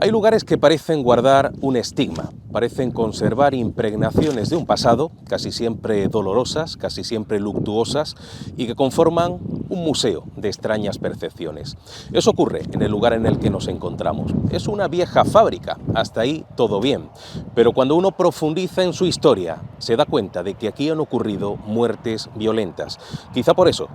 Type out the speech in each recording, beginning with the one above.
Hay lugares que parecen guardar un estigma, parecen conservar impregnaciones de un pasado, casi siempre dolorosas, casi siempre luctuosas, y que conforman un museo de extrañas percepciones. Eso ocurre en el lugar en el que nos encontramos. Es una vieja fábrica, hasta ahí todo bien, pero cuando uno profundiza en su historia, se da cuenta de que aquí han ocurrido muertes violentas. Quizá por eso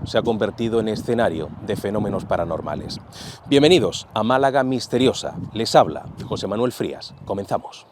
se ha convertido en escenario de fenómenos paranormales. Bienvenidos a Málaga Misteriosa. Les habla José Manuel Frías. Comenzamos.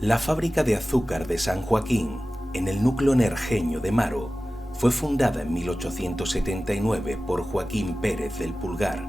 La fábrica de azúcar de San Joaquín, en el núcleo nerjeño de Maro, fue fundada en 1879 por Joaquín Pérez del Pulgar.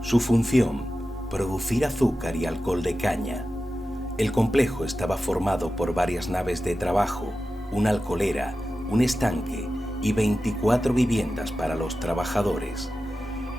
Su función: producir azúcar y alcohol de caña. El complejo estaba formado por varias naves de trabajo, una alcoholera, un estanque y 24 viviendas para los trabajadores.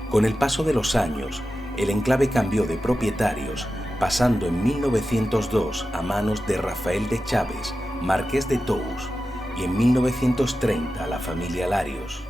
Con el paso de los años, el enclave cambió de propietarios, pasando en 1902 a manos de Rafael de Chaves, marqués de Tous, y en 1930 a la familia Larios.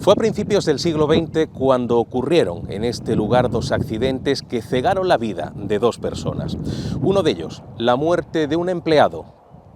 Fue a principios del siglo XX cuando ocurrieron en este lugar dos accidentes que cegaron la vida de dos personas. Uno de ellos, la muerte de un empleado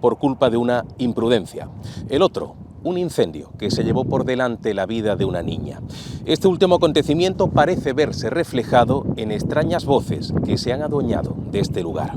por culpa de una imprudencia. El otro, un incendio que se llevó por delante la vida de una niña. Este último acontecimiento parece verse reflejado en extrañas voces que se han adueñado de este lugar.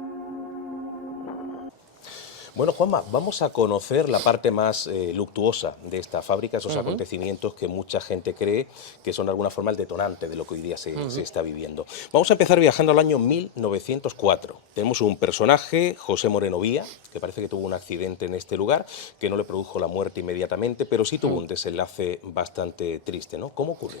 Bueno, Juanma, vamos a conocer la parte más luctuosa de esta fábrica, esos acontecimientos que mucha gente cree que son de alguna forma el detonante de lo que hoy día se está viviendo. Vamos a empezar viajando al año 1904. Tenemos un personaje, José Moreno Vía, que parece que tuvo un accidente en este lugar, que no le produjo la muerte inmediatamente, pero sí tuvo un desenlace bastante triste, ¿no? ¿Cómo ocurrió?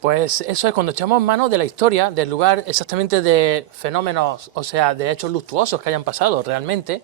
Pues eso es cuando echamos mano de la historia, del lugar, exactamente de fenómenos, o sea, de hechos luctuosos que hayan pasado realmente.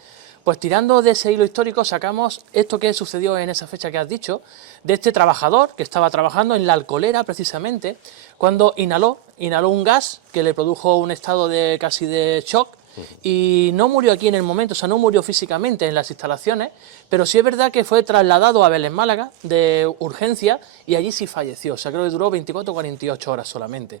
Pues tirando de ese hilo histórico sacamos esto que sucedió en esa fecha que has dicho, de este trabajador que estaba trabajando en la alcoholera precisamente, cuando inhaló un gas que le produjo un estado de casi de shock, y no murió aquí en el momento, o sea, no murió físicamente en las instalaciones, pero sí es verdad que fue trasladado a Belén Málaga de urgencia y allí sí falleció, o sea, creo que duró 24 o 48 horas solamente.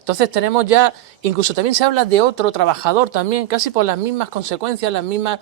Entonces tenemos ya, incluso también se habla de otro trabajador también, casi por las mismas consecuencias, la misma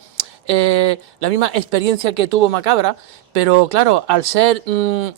experiencia que tuvo macabra, pero claro, al ser un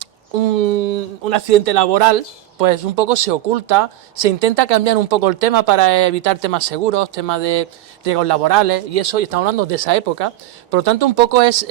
accidente laboral, pues un poco se oculta, se intenta cambiar un poco el tema para evitar temas seguros, temas de riesgos laborales y eso, y estamos hablando de esa época, por lo tanto un poco es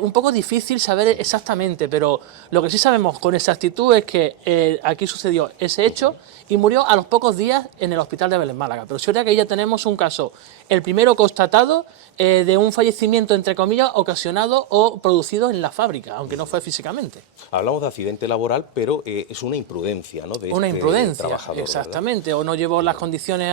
un poco difícil saber exactamente, pero lo que sí sabemos con exactitud es que aquí sucedió ese hecho y murió a los pocos días en el hospital de Belén Málaga, pero es verdad que ahí ya tenemos un caso, el primero constatado de un fallecimiento entre comillas ocasionado o producido en la fábrica, aunque no fue físicamente. Hablamos de accidente laboral, pero es una imprudencia, ¿no? De una este imprudencia, trabajador, exactamente, ¿verdad? O no llevó las condiciones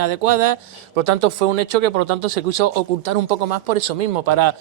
adecuadas, por lo tanto fue un hecho que por lo tanto se quiso ocultar un poco más por eso mismo, para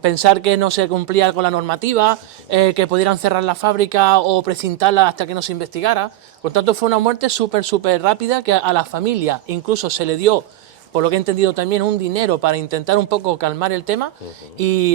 pensar que no se cumplía con la normativa, que pudieran cerrar la fábrica o precintarla hasta que no se investigara. Por lo tanto fue una muerte súper rápida que a la familia incluso se le dio, por lo que he entendido también, un dinero para intentar un poco calmar el tema,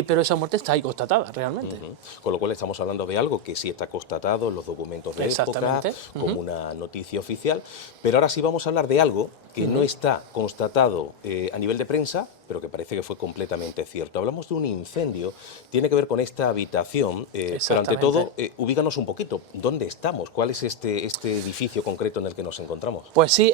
pero esa muerte está ahí constatada realmente. Con lo cual estamos hablando de algo que sí está constatado en los documentos de época, como una noticia oficial, pero ahora sí vamos a hablar de algo que no está constatado a nivel de prensa, pero que parece que fue completamente cierto. Hablamos de un incendio, tiene que ver con esta habitación, pero ante todo, ubícanos un poquito, ¿dónde estamos? ¿Cuál es este edificio concreto en el que nos encontramos? Pues sí,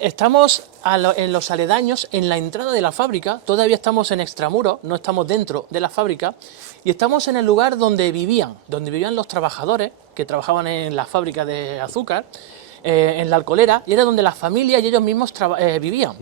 estamos en los aledaños, en la entrada de la fábrica, todavía estamos en extramuros, no estamos dentro de la fábrica, y estamos en el lugar donde vivían los trabajadores que trabajaban en la fábrica de azúcar, en la alcoholera, y era donde las familias y ellos mismos vivían.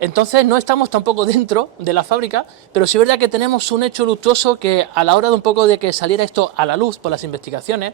Entonces no estamos tampoco dentro de la fábrica, pero sí es verdad que tenemos un hecho luctuoso que a la hora de un poco de que saliera esto a la luz por las investigaciones,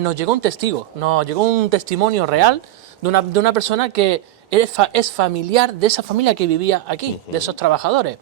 nos llegó un testigo, nos llegó un testimonio real de una persona que es familiar de esa familia que vivía aquí, de esos trabajadores.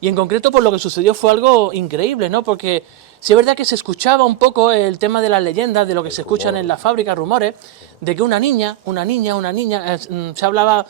Y en concreto, pues lo que sucedió fue algo increíble, ¿no? Porque sí es verdad que se escuchaba un poco el tema de las leyendas, de lo que se escuchan en la fábrica, rumores, de que una niña, se hablaba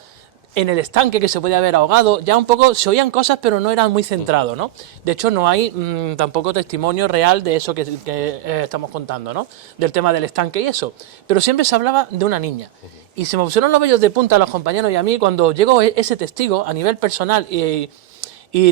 en el estanque que se podía haber ahogado, ya un poco se oían cosas, pero no eran muy centrados, ¿no? De hecho, no hay tampoco testimonio real de eso que estamos contando, ¿no? Del tema del estanque y eso. Pero siempre se hablaba de una niña. Y se me pusieron los vellos de punta a los compañeros y a mí cuando llegó ese testigo a nivel personal y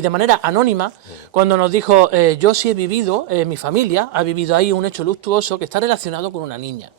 de manera anónima, cuando nos dijo, yo sí he vivido, mi familia ha vivido ahí un hecho luctuoso que está relacionado con una niña.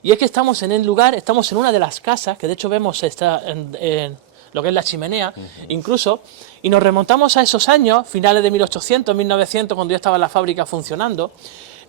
Y es que estamos en el lugar, estamos en una de las casas, que de hecho vemos en lo que es la chimenea, incluso, y nos remontamos a esos años, finales de 1800, 1900, cuando ya estaba la fábrica funcionando,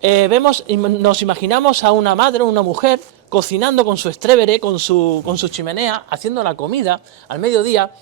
nos imaginamos a una madre, una mujer, cocinando con su estrébere, con su chimenea, haciendo la comida al mediodía,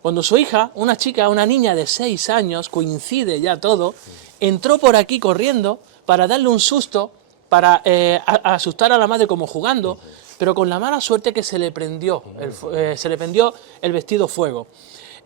cuando su hija, una chica, una niña de 6 años, coincide ya todo, entró por aquí corriendo para darle un susto, para asustar a la madre como jugando, pero con la mala suerte que se le prendió el vestido fuego.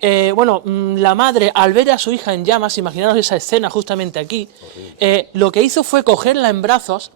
La madre, al ver a su hija en llamas, imaginaros esa escena justamente aquí, lo que hizo fue cogerla en brazos.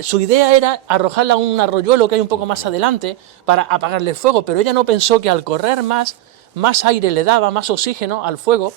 Su idea era arrojarla a un arroyuelo que hay un poco más adelante para apagarle el fuego, pero ella no pensó que al correr más aire le daba, más oxígeno al fuego.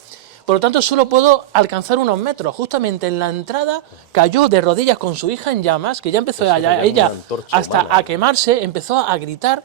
Por lo tanto, solo puedo alcanzar unos metros. Justamente en la entrada cayó de rodillas con su hija en llamas, que ya empezó ella hasta a quemarse, empezó a gritar.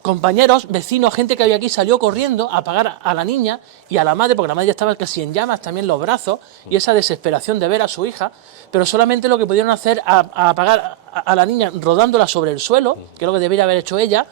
Compañeros, vecinos, gente que había aquí salió corriendo a apagar a la niña y a la madre, porque la madre ya estaba casi en llamas, también los brazos, y esa desesperación de ver a su hija, pero solamente lo que pudieron hacer a apagar a la niña rodándola sobre el suelo, que es lo que debería haber hecho ella,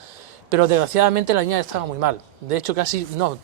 pero desgraciadamente la niña estaba muy mal. De hecho,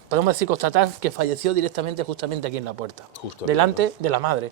podemos decir, constatar que falleció directamente justamente aquí en la puerta, delante de la madre.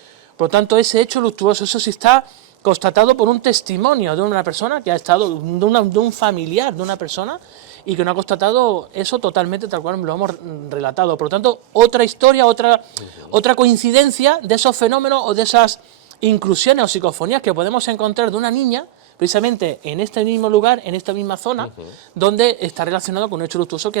Por lo tanto, ese hecho luctuoso, eso sí está constatado por un testimonio de una persona que ha estado, de un familiar de una persona, y que no ha constatado eso totalmente tal cual lo hemos relatado. Por lo tanto, otra historia, otra coincidencia de esos fenómenos o de esas inclusiones o psicofonías que podemos encontrar de una niña, precisamente en este mismo lugar, en esta misma zona, donde está relacionado con un hecho luctuoso que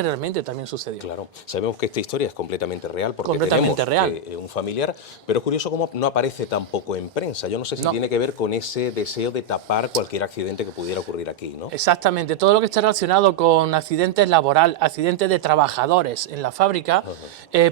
realmente también sucedió. Claro, sabemos que esta historia es completamente real, porque completamente tenemos real. Un familiar, pero es curioso cómo no aparece tampoco en prensa. Yo no sé si tiene que ver con ese deseo de tapar cualquier accidente que pudiera ocurrir aquí, ¿no? Exactamente, todo lo que está relacionado con accidentes laborales, accidentes de trabajadores en la fábrica,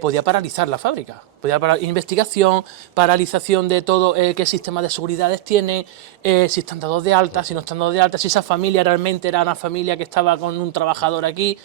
podía paralizar la fábrica. Podía investigación, paralización de todo, qué sistema de seguridades tiene, si están dados de alta, si no están dados de alta, si esa familia realmente era una familia que estaba con un trabajador aquí.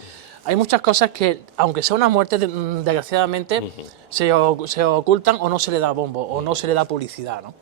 Hay muchas cosas que, aunque sea una muerte, desgraciadamente se ocultan o no se le da bombo o no se le da publicidad, ¿no?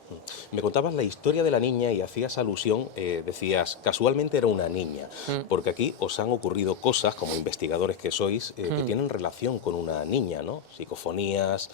Me contabas la historia de la niña y hacías alusión, decías, casualmente era una niña, porque aquí os han ocurrido cosas, como investigadores que sois, que tienen relación con una niña, ¿no? Psicofonías,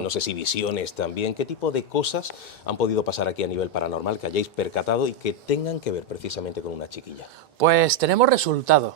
no sé si visiones también. ¿Qué tipo de cosas han podido pasar aquí a nivel paranormal que hayáis percatado y que tengan que ver precisamente con una chiquilla? Pues tenemos resultados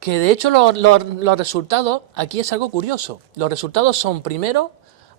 que de hecho los resultados, aquí es algo curioso. Los resultados son primero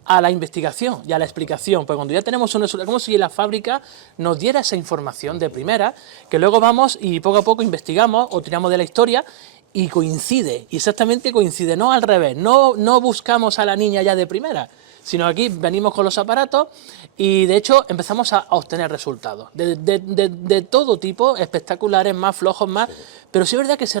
a la investigación y a la explicación, porque cuando ya tenemos un resultado, como si la fábrica nos diera esa información de primera, que luego vamos y poco a poco investigamos o tiramos de la historia y coincide, y exactamente coincide, no al revés, no buscamos a la niña ya de primera, sino aquí venimos con los aparatos y de hecho empezamos a obtener resultados de todo tipo, espectaculares, más flojos, más, pero sí es verdad que se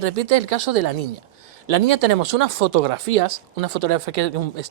repite el caso de la niña. La niña tenemos una fotografía que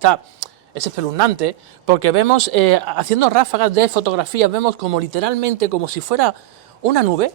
es espeluznante, porque vemos, haciendo ráfagas de fotografías, vemos como literalmente, como si fuera una nube,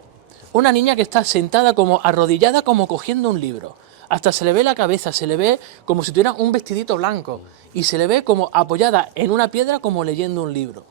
una niña que está sentada como arrodillada, como cogiendo un libro. Hasta se le ve la cabeza, se le ve como si tuviera un vestidito blanco y se le ve como apoyada en una piedra como leyendo un libro.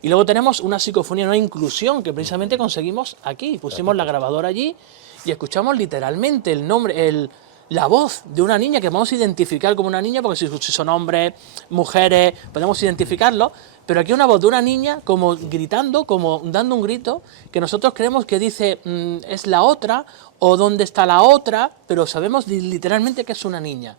Y luego tenemos una psicofonía, una inclusión que precisamente conseguimos aquí. Pusimos la grabadora allí y escuchamos literalmente el nombre, la voz de una niña que vamos a identificar como una niña, porque si son hombres, mujeres, podemos identificarlo, Pero aquí una voz de una niña como gritando, como dando un grito, que nosotros creemos que dice es la otra, o dónde está la otra, pero sabemos literalmente que es una niña.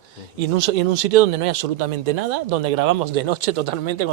Y en un sitio donde no hay absolutamente nada, donde grabamos de noche totalmente,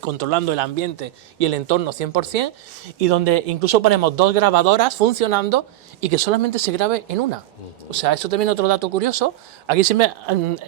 controlando el ambiente y el entorno 100%, y donde incluso ponemos 2 grabadoras funcionando y que solamente se grabe en una. O sea, eso también es otro dato curioso. Aquí siempre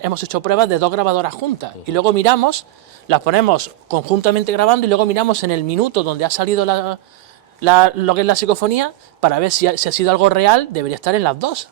hemos hecho pruebas de 2 grabadoras juntas, y luego miramos, las ponemos conjuntamente grabando, y luego miramos en el minuto donde ha salido lo que es la psicofonía, para ver si ha sido algo real. Debería estar en las dos.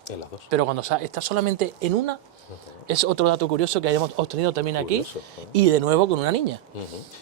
Pero cuando está solamente en una, es otro dato curioso que hayamos obtenido también aquí, y de nuevo con una niña.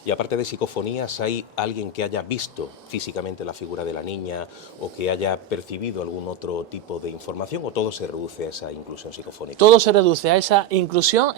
Y aparte de psicofonías, ¿hay alguien que haya visto físicamente la figura de la niña o que haya percibido algún otro tipo de información, o todo se reduce a esa inclusión psicofónica? Todo se reduce a esa inclusión.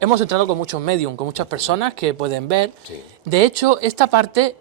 Hemos entrado con muchos medium, con muchas personas que pueden ver. Sí. De hecho, esta parte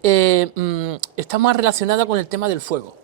está más relacionada con el tema del fuego.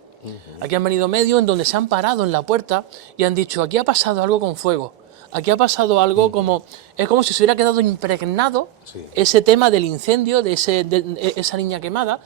Aquí han venido medios en donde se han parado en la puerta y han dicho, aquí ha pasado algo con fuego. Aquí ha pasado algo como... Es como si se hubiera quedado impregnado ese tema del incendio, de esa niña quemada,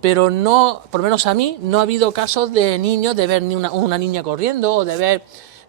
pero no, por lo menos a mí, no ha habido casos de niños, de ver ni una niña corriendo, o de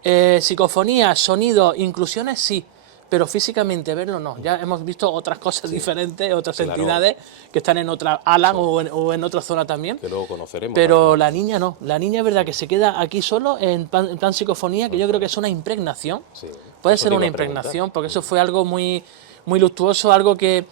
ver psicofonías, sonidos, inclusiones, sí, pero físicamente verlo no. Ya hemos visto otras cosas diferentes, otras entidades que están en otra ala o en otra zona también. Que luego conoceremos. Pero la niña no. La niña es verdad que se queda aquí solo en plan psicofonía, que yo creo que es una impregnación. Sí. Puede ser una impregnación, porque eso fue algo muy, muy luctuoso, algo que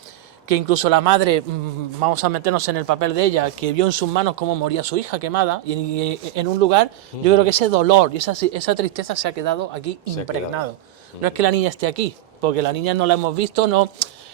incluso la madre, vamos a meternos en el papel de ella, que vio en sus manos cómo moría su hija quemada, y en un lugar, yo creo que ese dolor y esa tristeza se ha quedado aquí impregnado. No es que la niña esté aquí, porque la niña no la hemos visto, no,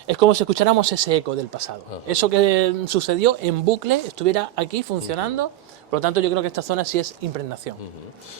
es como si escucháramos ese eco del pasado. Eso que sucedió en bucle estuviera aquí funcionando. Por lo tanto, yo creo que esta zona sí es impregnación.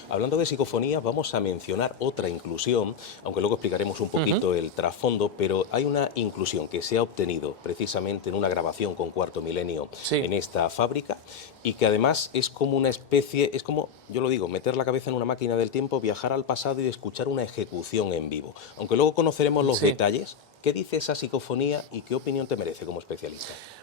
Hablando de psicofonías, vamos a mencionar otra inclusión, aunque luego explicaremos un poquito el trasfondo, pero hay una inclusión que se ha obtenido precisamente en una grabación con Cuarto Milenio en esta fábrica, y que además es como una especie, es como, yo lo digo, meter la cabeza en una máquina del tiempo, viajar al pasado y escuchar una ejecución en vivo. Aunque luego conoceremos los detalles. ¿Qué dice esa psicofonía y qué opinión te merece como especialista?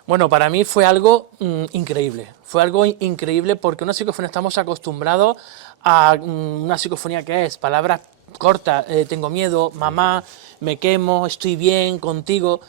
Bueno, para mí fue algo increíble. Fue algo increíble porque una psicofonía, estamos acostumbrados a una psicofonía que es palabras cortas, tengo miedo, mamá, me quemo, estoy bien, contigo.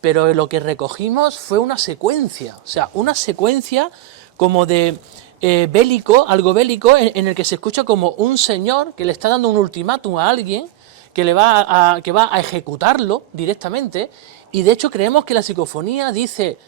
Pero lo que recogimos fue una secuencia, o sea, una secuencia como de bélico, algo bélico, en el que se escucha como un señor que le está dando un ultimátum a alguien, que va a ejecutarlo directamente, y de hecho creemos que la psicofonía dice,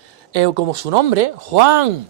como su nombre, Juan,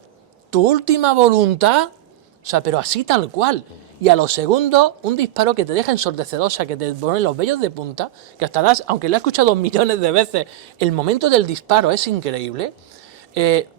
tu última voluntad, o sea, pero así tal cual, y a los segundos un disparo que te deja ensordecedor, o sea, que te pone los vellos de punta, que hasta das, aunque lo he escuchado millones de veces, el momento del disparo es increíble.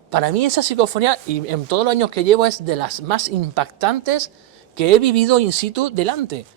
Para mí esa psicofonía, y en todos los años que llevo, es de las más impactantes que he vivido in situ delante.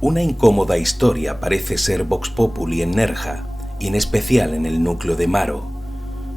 Una incómoda historia parece ser Vox Populi en Nerja, y en especial en el núcleo de Maro.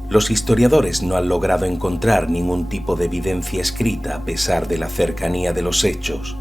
Los historiadores no han logrado encontrar ningún tipo de evidencia escrita a pesar de la cercanía de los hechos,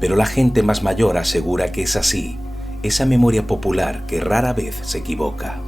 pero la gente más mayor asegura que es así, esa memoria popular que rara vez se equivoca.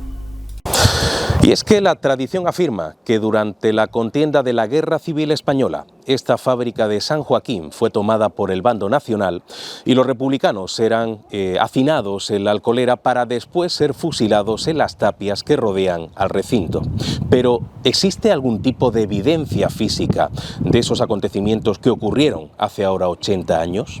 Y es que la tradición afirma que durante la contienda de la Guerra Civil Española, esta fábrica de San Joaquín fue tomada por el bando nacional y los republicanos eran hacinados en la Alcolera para después ser fusilados en las tapias que rodean al recinto. Pero, ¿existe algún tipo de evidencia física de esos acontecimientos que ocurrieron hace ahora 80 años?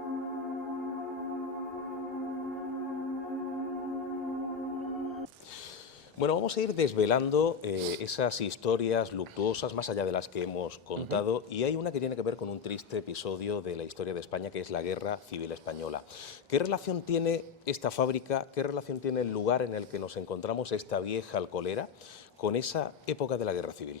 Bueno, vamos a ir desvelando esas historias luctuosas, más allá de las que hemos contado, y hay una que tiene que ver con un triste episodio de la historia de España, que es la Guerra Civil Española. ¿Qué relación tiene esta fábrica, qué relación tiene el lugar en el que nos encontramos, esta vieja Alcolera, con esa época de la Guerra Civil?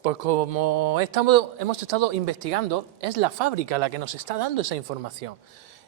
Pues como hemos estado investigando, es la fábrica la que nos está dando esa información.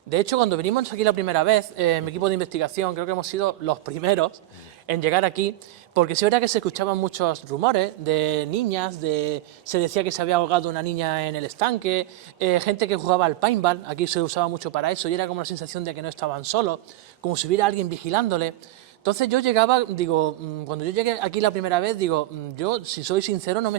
De hecho, cuando venimos aquí la primera vez, mi equipo de investigación, creo que hemos sido los primeros en llegar aquí, porque sí es verdad que se escuchaban muchos rumores de niñas, se decía que se había ahogado una niña en el estanque, gente que jugaba al paintball, aquí se usaba mucho para eso, y era como la sensación de que no estaban solos, como si hubiera alguien vigilándole. Entonces yo llegaba, digo, cuando yo llegué aquí la primera vez, digo, yo, si soy sincero, no me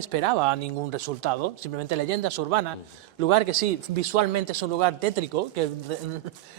esperaba ningún resultado, simplemente leyendas urbanas, lugar que sí, visualmente es un lugar tétrico, que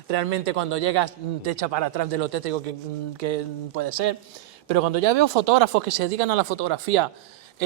realmente cuando llegas te echa para atrás de lo tétrico que puede ser, pero cuando ya veo fotógrafos que se dedican a la fotografía,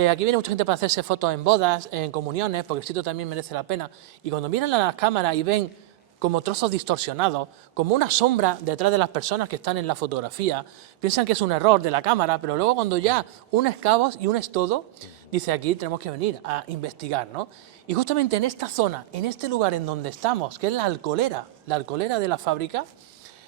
aquí viene mucha gente para hacerse fotos en bodas, en comuniones, porque el sitio también merece la pena, y cuando miran a las cámaras y ven como trozos distorsionados, como una sombra detrás de las personas que están en la fotografía, piensan que es un error de la cámara, pero luego cuando ya unes cabos y unes todo, dice aquí tenemos que venir a investigar, ¿no? Y justamente en esta zona, en este lugar en donde estamos, que es la alcolera de la fábrica,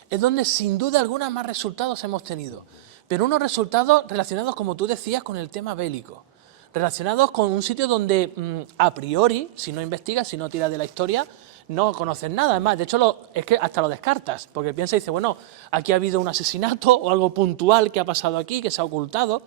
es donde sin duda alguna más resultados hemos tenido, pero unos resultados relacionados, como tú decías, con el tema bélico, relacionados con un sitio donde a priori, si no investigas, si no tiras de la historia, no conoces nada. Además, de hecho, es que hasta lo descartas, porque piensa y dice, bueno, aquí ha habido un asesinato o algo puntual que ha pasado aquí, que se ha ocultado,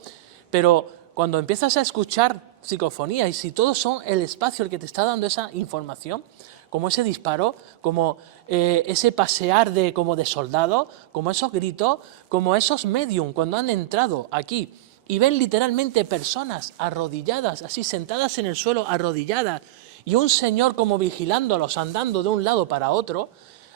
pero cuando empiezas a escuchar psicofonías y si todos son el espacio el que te está dando esa información, como ese disparo, como ese pasear como de soldado, como esos gritos, como esos medium cuando han entrado aquí y ven literalmente personas arrodilladas, así sentadas en el suelo, arrodilladas, y un señor como vigilándolos, andando de un lado para otro,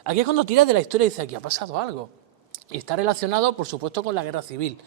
aquí es cuando tiras de la historia y dices, aquí ha pasado algo. Y está relacionado, por supuesto, con la guerra civil.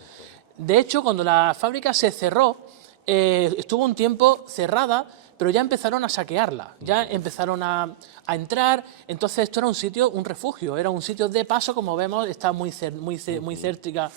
De hecho, cuando la fábrica se cerró, estuvo un tiempo cerrada, pero ya empezaron a saquearla, ya empezaron a entrar, entonces esto era un sitio, un refugio, era un sitio de paso, como vemos, está muy cerca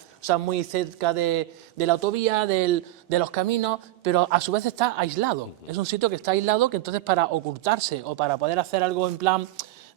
de la autovía, de los caminos, pero a su vez está aislado, es un sitio que está aislado, que entonces para ocultarse o para poder hacer algo en plan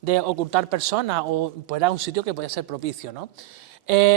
de ocultar personas, pues era un sitio que podía ser propicio, ¿no?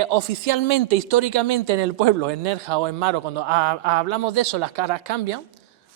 Oficialmente, históricamente en el pueblo, en Nerja o en Maro, cuando hablamos de eso, las caras cambian,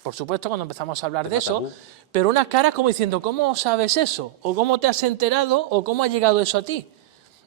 por supuesto, cuando empezamos a hablar de eso, pero unas caras como diciendo, ¿cómo sabes eso? ¿O cómo te has enterado? ¿O cómo ha llegado eso a ti?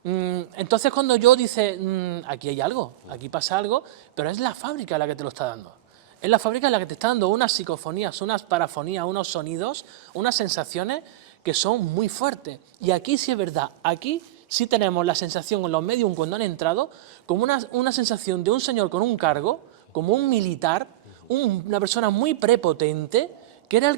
Entonces cuando yo dice, aquí hay algo, aquí pasa algo, pero es la fábrica la que te lo está dando. Es la fábrica la que te está dando unas psicofonías, unas parafonías, unos sonidos, unas sensaciones que son muy fuertes. Y aquí sí es verdad, aquí sí tenemos la sensación en los medios cuando han entrado, como una sensación de un señor con un cargo, como un militar, una persona muy prepotente, que era el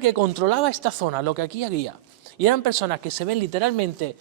que controlaba esta zona, lo que aquí había. Y eran personas que se ven literalmente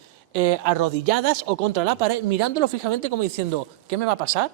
arrodilladas o contra la pared, mirándolo fijamente como diciendo, ¿qué me va a pasar?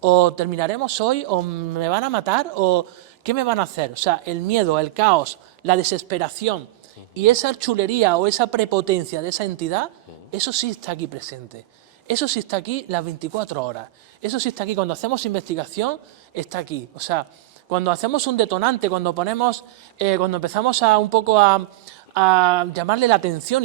¿O terminaremos hoy? ¿O me van a matar? ¿O qué me van a hacer? O sea, el miedo, el caos, la desesperación y esa chulería o esa prepotencia de esa entidad, eso sí está aquí presente. Eso sí está aquí las 24 horas. Eso sí está aquí. Cuando hacemos investigación, está aquí. O sea, cuando hacemos un detonante, cuando empezamos un poco a llamarle la atención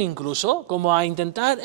incluso, como a intentar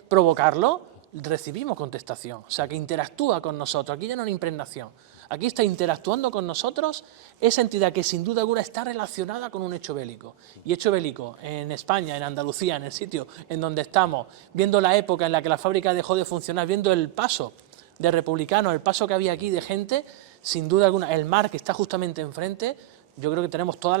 provocarlo, recibimos contestación. O sea, que interactúa con nosotros. Aquí ya no hay impregnación. Aquí está interactuando con nosotros esa entidad que sin duda alguna está relacionada con un hecho bélico. Y hecho bélico en España, en Andalucía, en el sitio en donde estamos, viendo la época en la que la fábrica dejó de funcionar, viendo el paso de republicanos, el paso que había aquí de gente, sin duda alguna, el mar que está justamente enfrente, yo creo que tenemos todas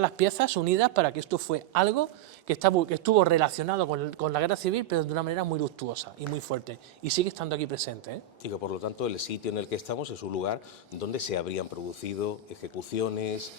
las piezas unidas para que esto fue algo que estuvo relacionado con la guerra civil, pero de una manera muy luctuosa y muy fuerte, y sigue estando aquí presente, ¿eh? Y que por lo tanto el sitio en el que estamos es un lugar donde se habrían producido ejecuciones,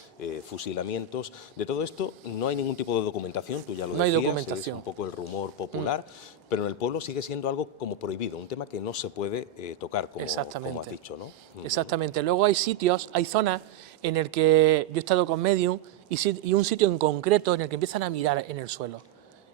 fusilamientos. De todo esto no hay ningún tipo de documentación, tú ya lo decías, no hay documentación. Es un poco el rumor popular, pero en el pueblo sigue siendo algo como prohibido, un tema que no se puede tocar, como has dicho, ¿no? Exactamente. Luego hay sitios, hay zonas en el que yo he estado con medium y un sitio en concreto en el que empiezan a mirar en el suelo.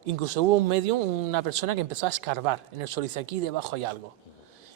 Incluso hubo un medium, una persona que empezó a escarbar en el suelo y dice, aquí debajo hay algo.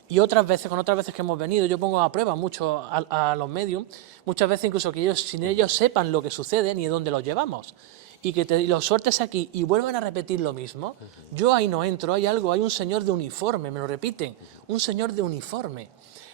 Y otras veces que hemos venido, yo pongo a prueba mucho a los medium, muchas veces incluso que ellos, sin ellos sepan lo que sucede ni de dónde los llevamos, y que los sueltes aquí y vuelvan a repetir lo mismo, yo ahí no entro, hay algo, hay un señor de uniforme, me lo repiten, un señor de uniforme,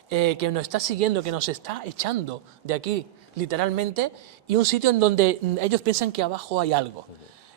que nos está siguiendo, que nos está echando de aquí, literalmente, y un sitio en donde ellos piensan que abajo hay algo.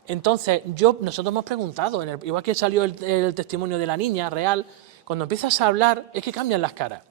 Entonces, nosotros hemos preguntado, igual que salió el testimonio de la niña real, cuando empiezas a hablar es que cambian las caras.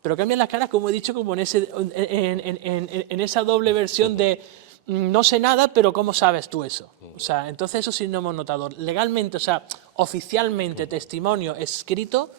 Pero cambian las caras, como he dicho, como en esa doble versión de no sé nada, pero ¿cómo sabes tú eso? O sea, entonces eso sí no hemos notado. Legalmente, o sea, oficialmente, testimonio escrito,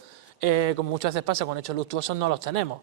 como muchas veces pasa con hechos luctuosos, no los tenemos.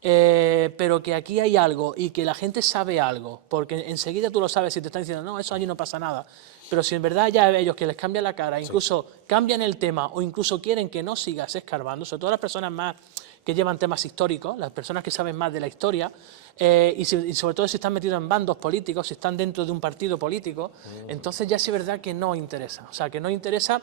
Pero que aquí hay algo y que la gente sabe algo, porque enseguida tú lo sabes si te están diciendo, no, eso allí no pasa nada. Pero si en verdad ya ellos que les cambian la cara, incluso cambian el tema o incluso quieren que no sigas escarbando, sobre todo las personas más que llevan temas históricos, las personas que saben más de la historia, y sobre todo si están metidos en bandos políticos, si están dentro de un partido político, entonces ya sí es verdad que no interesa. O sea, que no interesa,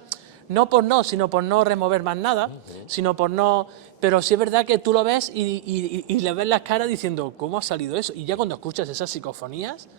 sino por no remover más nada, sino por no... Pero sí es verdad que tú lo ves y le ves las caras diciendo, ¿cómo ha salido eso? Y ya cuando escuchas esas psicofonías,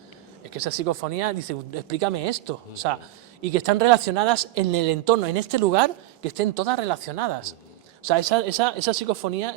es que esas psicofonías, dice, explícame esto. O sea, y que están relacionadas en el entorno, en este lugar, que estén todas relacionadas. O sea, esa psicofonía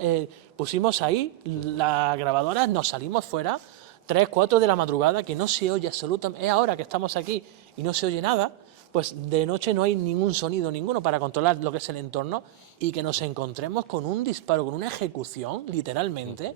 pusimos ahí, la grabadora, nos salimos fuera, 3, 4 de la madrugada, que no se oye absolutamente, es ahora que estamos aquí y no se oye nada, pues de noche no hay ningún sonido ninguno para controlar lo que es el entorno y que nos encontremos con un disparo, con una ejecución, literalmente.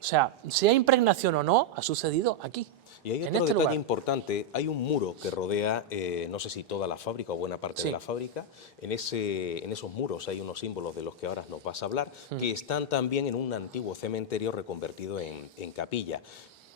O sea, sea impregnación o no, ha sucedido aquí. Y hay otro detalle importante, hay un muro que rodea, no sé si toda la fábrica o buena parte de la fábrica, en esos muros hay unos símbolos de los que ahora nos vas a hablar, que están también en un antiguo cementerio reconvertido en capilla.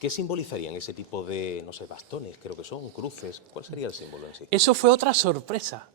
¿Qué simbolizarían ese tipo de, no sé, bastones, creo que son, cruces? ¿Cuál sería el símbolo en sí? Eso fue otra sorpresa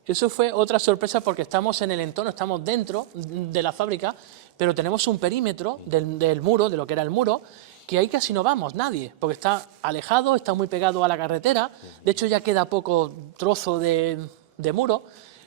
porque estamos en el entorno, estamos dentro de la fábrica, pero tenemos un perímetro del muro, de lo que era el muro, que ahí casi no vamos, nadie, porque está alejado, está muy pegado a la carretera, de hecho ya queda poco trozo de muro,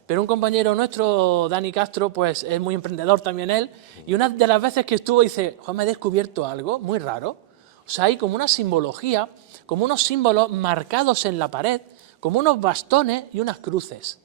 pero un compañero nuestro, Dani Castro, pues es muy emprendedor también él, y una de las veces que estuvo dice, Juan, me he descubierto algo muy raro. O sea, hay como una simbología, como unos símbolos marcados en la pared, como unos bastones y unas cruces.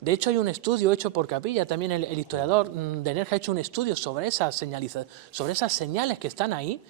De hecho, hay un estudio hecho por Capilla, también el historiador de Nerja ha hecho un estudio sobre esas señales que están ahí.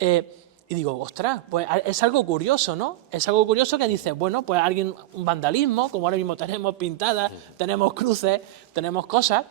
Y digo, ostras, pues es algo curioso, ¿no? Es algo curioso que dice, bueno, pues un vandalismo, como ahora mismo tenemos pintadas, tenemos cruces, tenemos cosas,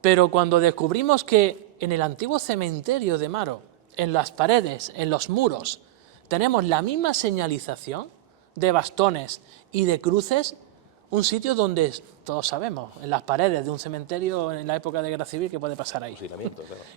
pero cuando descubrimos que en el antiguo cementerio de Maro, en las paredes, en los muros, tenemos la misma señalización de bastones y de cruces, un sitio donde, todos sabemos, en las paredes de un cementerio en la época de guerra civil, ¿qué puede pasar ahí? Claro.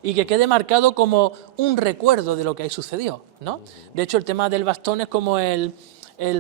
Y que quede marcado como un recuerdo de lo que ahí sucedió, ¿no? De hecho, el tema del bastón es como el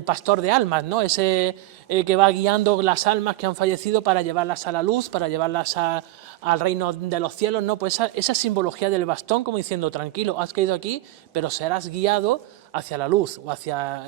pastor de almas, ¿no? Ese que va guiando las almas que han fallecido para llevarlas a la luz, para llevarlas al reino de los cielos, ¿no? Pues esa simbología del bastón, como diciendo, tranquilo, has caído aquí, pero serás guiado hacia la luz o hacia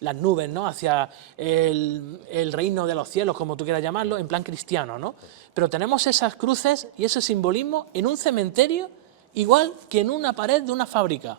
las nubes, ¿no? Hacia el reino de los cielos, como tú quieras llamarlo, en plan cristiano, ¿no? Pero tenemos esas cruces y ese simbolismo en un cementerio igual que en una pared de una fábrica.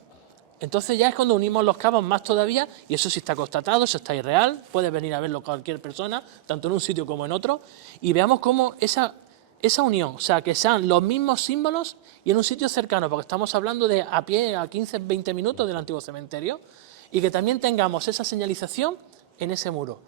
Entonces ya es cuando unimos los cabos más todavía, y eso sí está constatado, eso está irreal, puede venir a verlo cualquier persona, tanto en un sitio como en otro, y veamos cómo esa unión, o sea, que sean los mismos símbolos y en un sitio cercano, porque estamos hablando de a pie a 15, 20 minutos del antiguo cementerio, y que también tengamos esa señalización en ese muro.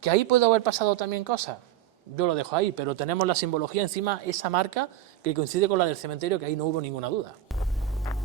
¿Que ahí puede haber pasado también cosas? Yo lo dejo ahí, pero tenemos la simbología encima, esa marca que coincide con la del cementerio, que ahí no hubo ninguna duda.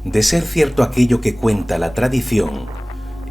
De ser cierto aquello que cuenta la tradición,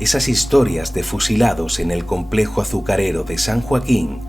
esas historias de fusilados en el complejo azucarero de San Joaquín,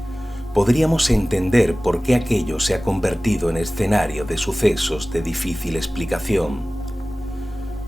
podríamos entender por qué aquello se ha convertido en escenario de sucesos de difícil explicación.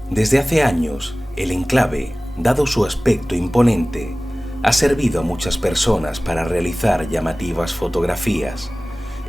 Desde hace años, el enclave, dado su aspecto imponente, ha servido a muchas personas para realizar llamativas fotografías.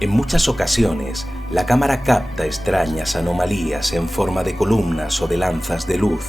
En muchas ocasiones, la cámara capta extrañas anomalías en forma de columnas o de lanzas de luz.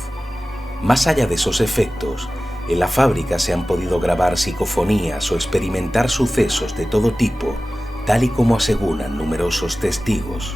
Más allá de esos efectos, en la fábrica se han podido grabar psicofonías o experimentar sucesos de todo tipo, tal y como aseguran numerosos testigos.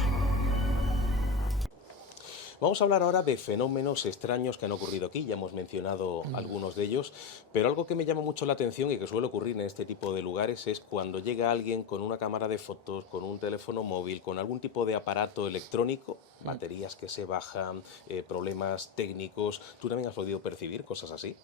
Vamos a hablar ahora de fenómenos extraños que han ocurrido aquí, ya hemos mencionado algunos de ellos, pero algo que me llama mucho la atención y que suele ocurrir en este tipo de lugares es cuando llega alguien con una cámara de fotos, con un teléfono móvil, con algún tipo de aparato electrónico, baterías que se bajan, problemas técnicos. ¿Tú también has podido percibir cosas así?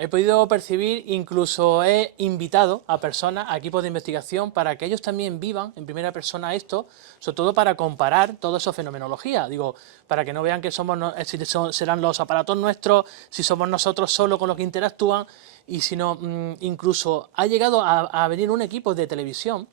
He podido percibir, incluso he invitado a personas, a equipos de investigación, para que ellos también vivan en primera persona esto, sobre todo para comparar toda esa fenomenología. Digo, para que no vean que serán los aparatos nuestros, si somos nosotros solo con los que interactúan, y si no, incluso ha llegado a venir un equipo de televisión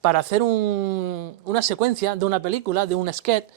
para hacer una secuencia de una película, de un sketch,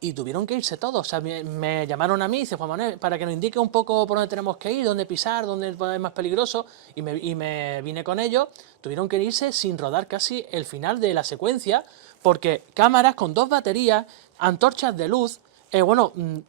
y tuvieron que irse todos. O sea, me llamaron a mí y dice, Juan Manuel, para que nos indique un poco por dónde tenemos que ir, dónde pisar, dónde es más peligroso, y me vine con ellos. Tuvieron que irse sin rodar casi el final de la secuencia, porque cámaras con 2 baterías, antorchas de luz,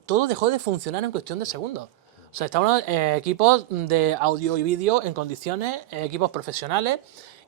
todo dejó de funcionar en cuestión de segundos. O sea, estaban equipos de audio y vídeo en condiciones, equipos profesionales,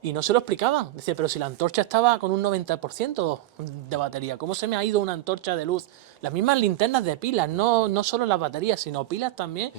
y no se lo explicaban. Dice, pero si la antorcha estaba con un 90% de batería, ¿cómo se me ha ido una antorcha de luz? Las mismas linternas de pilas, no solo las baterías, sino pilas también.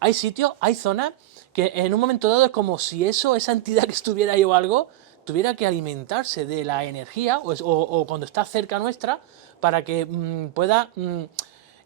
Hay sitios, hay zonas que en un momento dado es como si esa entidad que estuviera ahí o algo, tuviera que alimentarse de la energía, o cuando está cerca nuestra, para que pueda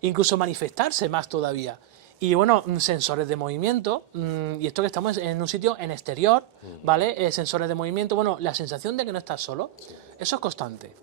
incluso manifestarse más todavía. Y bueno, sensores de movimiento, y esto que estamos en un sitio en exterior, ¿vale? Sensores de movimiento, bueno, la sensación de que no estás solo, eso es constante.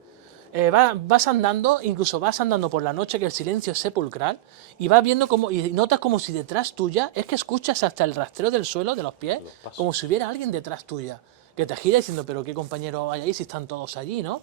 Vas andando, incluso vas andando por la noche, que el silencio es sepulcral, y vas viendo y notas como si detrás tuya, es que escuchas hasta el rastreo del suelo, de los pies, como si hubiera alguien detrás tuya, que te gira diciendo, pero qué compañero hay ahí si están todos allí, ¿no?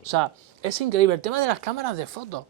O sea, es increíble. El tema de las cámaras de fotos.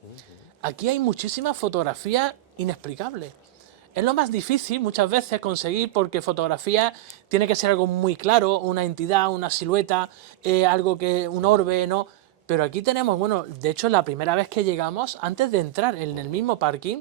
Aquí hay muchísimas fotografías inexplicables. Es lo más difícil muchas veces conseguir, porque fotografía tiene que ser algo muy claro, una entidad, una silueta, un orbe, ¿no? Pero aquí tenemos, bueno, de hecho la primera vez que llegamos, antes de entrar en el mismo parking,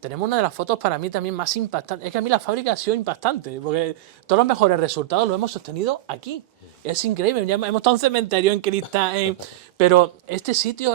tenemos una de las fotos para mí también más impactantes. Es que a mí la fábrica ha sido impactante, porque todos los mejores resultados los hemos obtenido aquí. Es increíble, ya hemos estado en un cementerio en Cristal, pero este sitio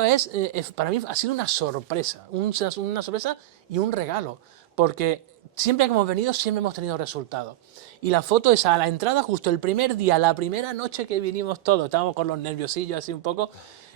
para mí ha sido una sorpresa, una sorpresa y un regalo. Porque siempre que hemos venido, siempre hemos tenido resultados. Y la foto es a la entrada, justo el primer día, la primera noche que vinimos todos, estábamos con los nerviosillos así un poco,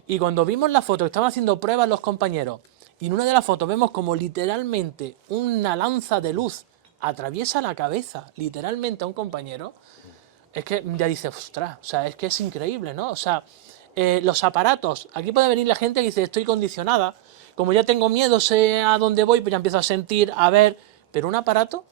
y cuando vimos la foto, estaban haciendo pruebas los compañeros, y en una de las fotos vemos como literalmente una lanza de luz atraviesa la cabeza, literalmente a un compañero, es que ya dice, ostras, o sea, es que es increíble, ¿no? O sea, los aparatos, aquí puede venir la gente que dice, estoy condicionada, como ya tengo miedo, sé a dónde voy, pues ya empiezo a sentir, a ver, pero un aparato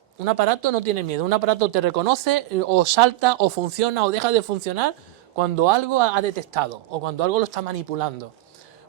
no tiene miedo, un aparato te reconoce, o salta, o funciona, o deja de funcionar, cuando algo ha detectado, o cuando algo lo está manipulando.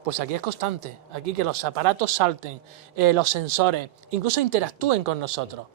Pues aquí es constante, aquí que los aparatos salten, los sensores, incluso interactúen con nosotros.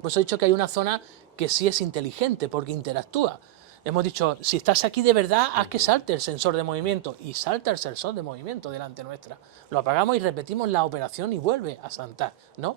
Pues he dicho que hay una zona que sí es inteligente, porque interactúa. Hemos dicho, si estás aquí de verdad, haz que salte el sensor de movimiento, y salta el sensor de movimiento delante nuestra. Lo apagamos y repetimos la operación y vuelve a saltar, ¿no?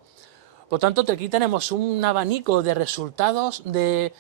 Por tanto, aquí tenemos un abanico de resultados, de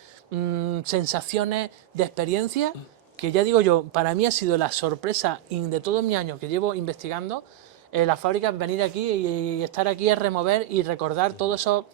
sensaciones, de experiencias, que ya digo yo, para mí ha sido la sorpresa de todos mis años que llevo investigando la fábrica, venir aquí y estar aquí a remover y recordar todo eso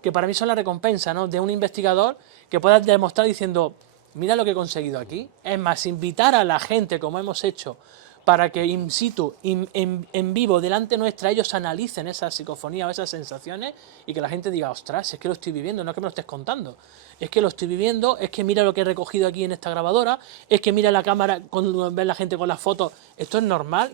que para mí son la recompensa, ¿no?, de un investigador, que pueda demostrar diciendo, mira lo que he conseguido aquí. Es más, invitar a la gente, como hemos hecho, para que in situ, en vivo, delante nuestra, ellos analicen esa psicofonía o esas sensaciones, y que la gente diga, ostras, es que lo estoy viviendo, no es que me lo estés contando, es que lo estoy viviendo, es que mira lo que he recogido aquí en esta grabadora, es que mira la cámara, cuando ves la gente con las fotos, esto es normal,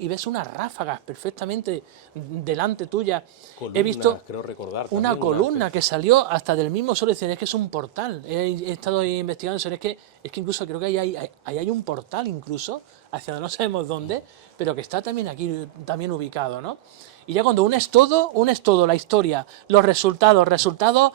y ves unas ráfagas perfectamente delante tuya. Columna, he visto creo recordar, una columna que salió hasta del mismo suelo, es que es un portal. He estado investigando eso, es que incluso creo que ahí hay un portal incluso, hacia no sabemos dónde, pero que está también aquí también ubicado, ¿no? Y ya cuando unes todo, la historia, los resultados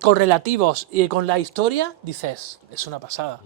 correlativos y con la historia, dices, es una pasada.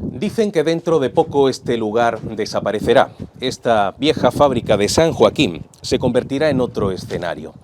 Dicen que dentro de poco este lugar desaparecerá. Esta vieja fábrica de San Joaquín se convertirá en otro escenario.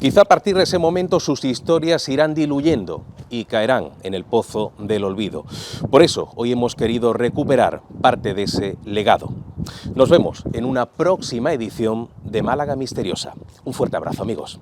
Quizá a partir de ese momento sus historias se irán diluyendo y caerán en el pozo del olvido. Por eso hoy hemos querido recuperar parte de ese legado. Nos vemos en una próxima edición de Málaga Misteriosa. Un fuerte abrazo, amigos.